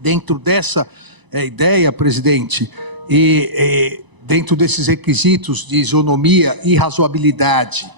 Dentro dessa ideia, presidente, e dentro desses requisitos de isonomia e razoabilidade,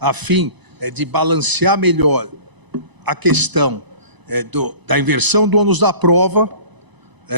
a fim de balancear melhor a questão da inversão do ônus da prova,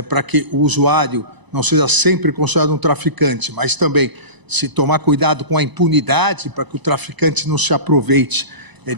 para que o usuário não seja sempre considerado um traficante, mas também se tomar cuidado com a impunidade, para que o traficante não se aproveite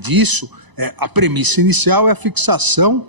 disso, a premissa inicial é a fixação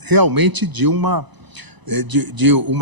realmente de uma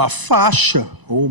faixa ou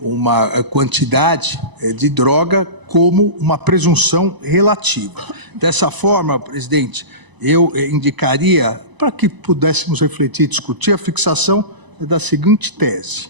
uma quantidade de droga como uma presunção relativa. Dessa forma, presidente, eu indicaria, para que pudéssemos refletir e discutir, a fixação da seguinte tese.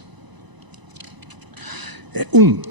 1.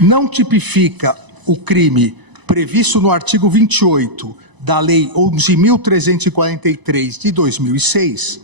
Não tipifica o crime previsto no artigo 28 da Lei 11.343 de 2006,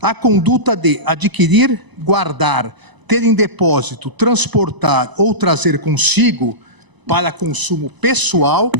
a conduta de adquirir, guardar, ter em depósito, transportar ou trazer consigo para consumo pessoal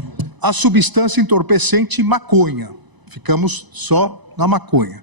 a substância entorpecente maconha. Ficamos só na maconha.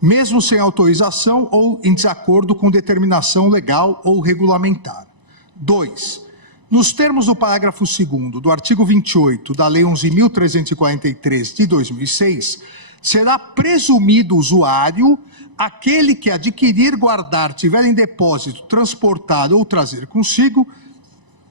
Mesmo sem autorização ou em desacordo com determinação legal ou regulamentar. 2. Nos termos do parágrafo 2º do artigo 28 da Lei 11.343 de 2006, será presumido usuário aquele que adquirir, guardar, tiver em depósito, transportar ou trazer consigo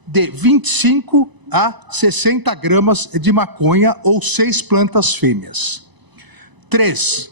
de 25 a 60 gramas de maconha ou 6 plantas fêmeas. 3.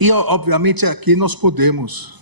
E, obviamente, aqui nós podemos...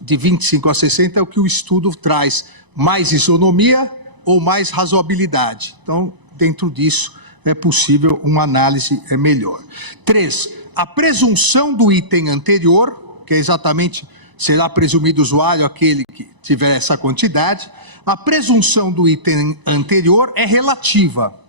de 25 a 60 é o que o estudo traz, mais isonomia ou mais razoabilidade. Então, dentro disso, é possível uma análise melhor. 3. A presunção do item anterior, que é exatamente, será presumido usuário aquele que tiver essa quantidade, a presunção do item anterior é relativa,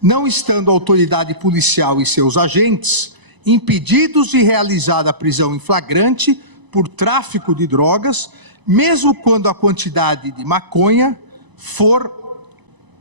não estando a autoridade policial e seus agentes impedidos de realizar a prisão em flagrante por tráfico de drogas, mesmo quando a quantidade de maconha for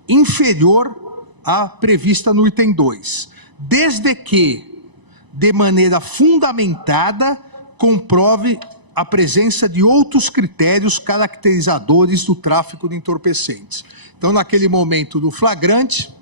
inferior à prevista no item 2, desde que, de maneira fundamentada, comprove a presença de outros critérios caracterizadores do tráfico de entorpecentes. Então, naquele momento do flagrante,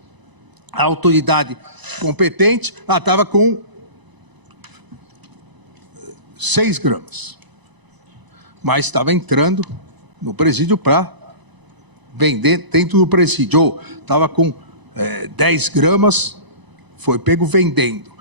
a autoridade competente estava com 6 gramas, mas estava entrando no presídio para vender dentro do presídio, ou estava com 10 gramas, foi pego vendendo.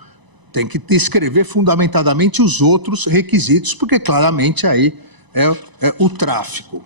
Tem que descrever fundamentadamente os outros requisitos, porque claramente aí é o tráfico.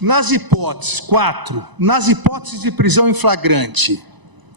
Nas hipóteses, 4, nas hipóteses de prisão em flagrante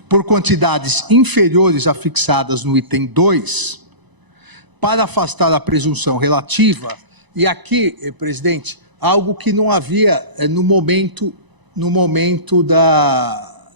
por quantidades inferiores a fixadas no item 2, para afastar a presunção relativa, e aqui, presidente, algo que não havia no momento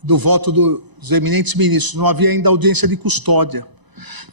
do voto dos eminentes ministros, não havia ainda audiência de custódia.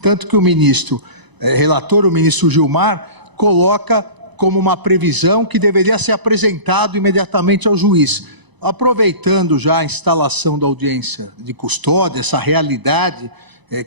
Tanto que o ministro relator, o ministro Gilmar, coloca como uma previsão que deveria ser apresentado imediatamente ao juiz. Aproveitando já a instalação da audiência de custódia, essa realidade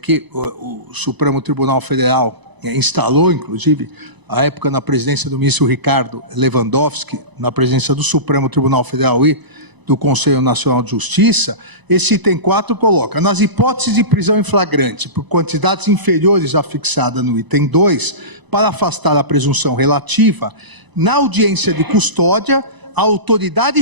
que o Supremo Tribunal Federal instalou, inclusive, à época na presidência do ministro Ricardo Lewandowski, na presidência do Supremo Tribunal Federal e do Conselho Nacional de Justiça, esse item 4 coloca, nas hipóteses de prisão em flagrante por quantidades inferiores à fixada no item 2, para afastar a presunção relativa, na audiência de custódia, a autoridade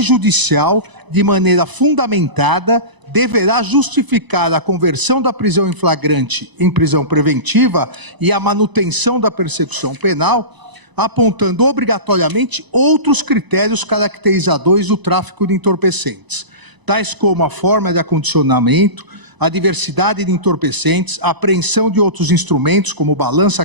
judicial, de maneira fundamentada, deverá justificar a conversão da prisão em flagrante em prisão preventiva e a manutenção da persecução penal, apontando obrigatoriamente outros critérios caracterizadores do tráfico de entorpecentes, tais como a forma de acondicionamento, a diversidade de entorpecentes, a apreensão de outros instrumentos, como balança,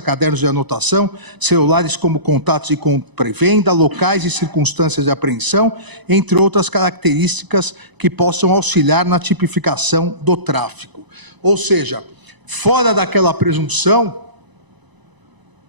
cadernos de anotação, celulares como contatos de compra e venda, locais e circunstâncias de apreensão, entre outras características que possam auxiliar na tipificação do tráfico. Ou seja, fora daquela presunção,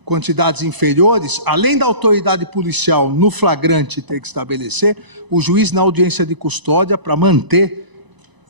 quantidades inferiores, além da autoridade policial no flagrante ter que estabelecer, o juiz na audiência de custódia, para manter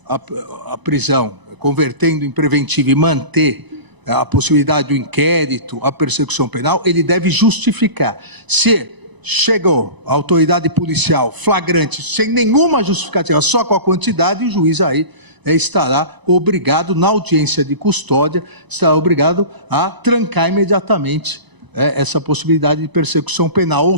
a prisão, convertendo em preventiva e manter a possibilidade do inquérito, a persecução penal, ele deve justificar. Se chegou a autoridade policial flagrante, sem nenhuma justificativa, só com a quantidade, o juiz aí estará obrigado, na audiência de custódia, estará obrigado a trancar imediatamente essa possibilidade de persecução penal. Ou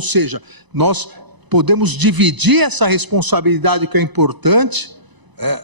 seja, nós podemos dividir essa responsabilidade que é importante,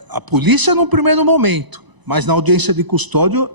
a polícia no primeiro momento, mas na audiência de custódia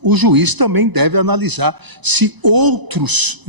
o juiz também deve analisar se outros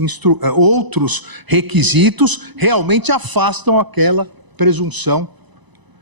requisitos realmente afastam aquela presunção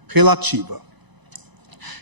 relativa.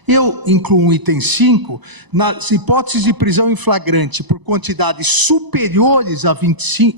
Eu incluo um item 5, nas hipóteses de prisão em flagrante por quantidades superiores a 25,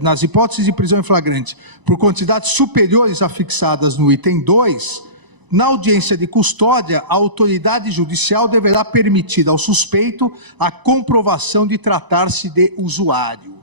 nas hipóteses de prisão em flagrante por quantidades superiores a fixadas no item 2, na audiência de custódia, a autoridade judicial deverá permitir ao suspeito a comprovação de tratar-se de usuário.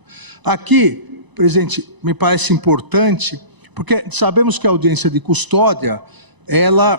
Aqui, presidente, me parece importante, porque sabemos que a audiência de custódia, ela,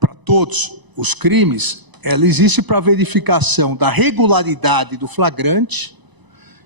para todos os crimes, ela existe para verificação da regularidade do flagrante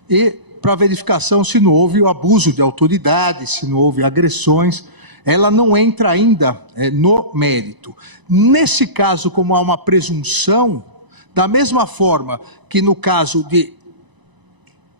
e para verificação se não houve o abuso de autoridade, se não houve agressões. Ela não entra ainda no mérito. Nesse caso, como há uma presunção, da mesma forma que no caso de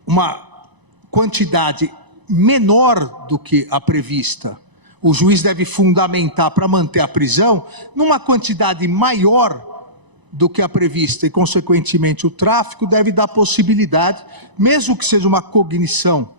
uma quantidade menor do que a prevista, o juiz deve fundamentar para manter a prisão, numa quantidade maior do que a prevista e, consequentemente, o tráfico deve dar possibilidade, mesmo que seja uma cognição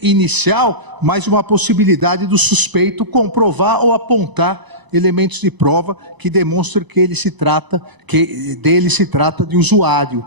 inicial, mas uma possibilidade do suspeito comprovar ou apontar elementos de prova que demonstrem que dele se trata de usuário.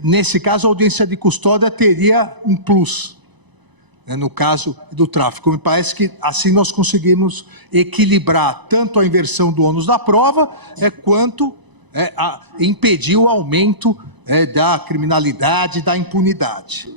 Nesse caso, a audiência de custódia teria um plus, no caso do tráfico. Me parece que assim nós conseguimos equilibrar tanto a inversão do ônus da prova, quanto impedir o aumento da criminalidade, da impunidade.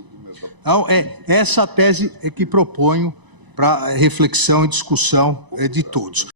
Então, essa a tese que proponho para reflexão e discussão de todos.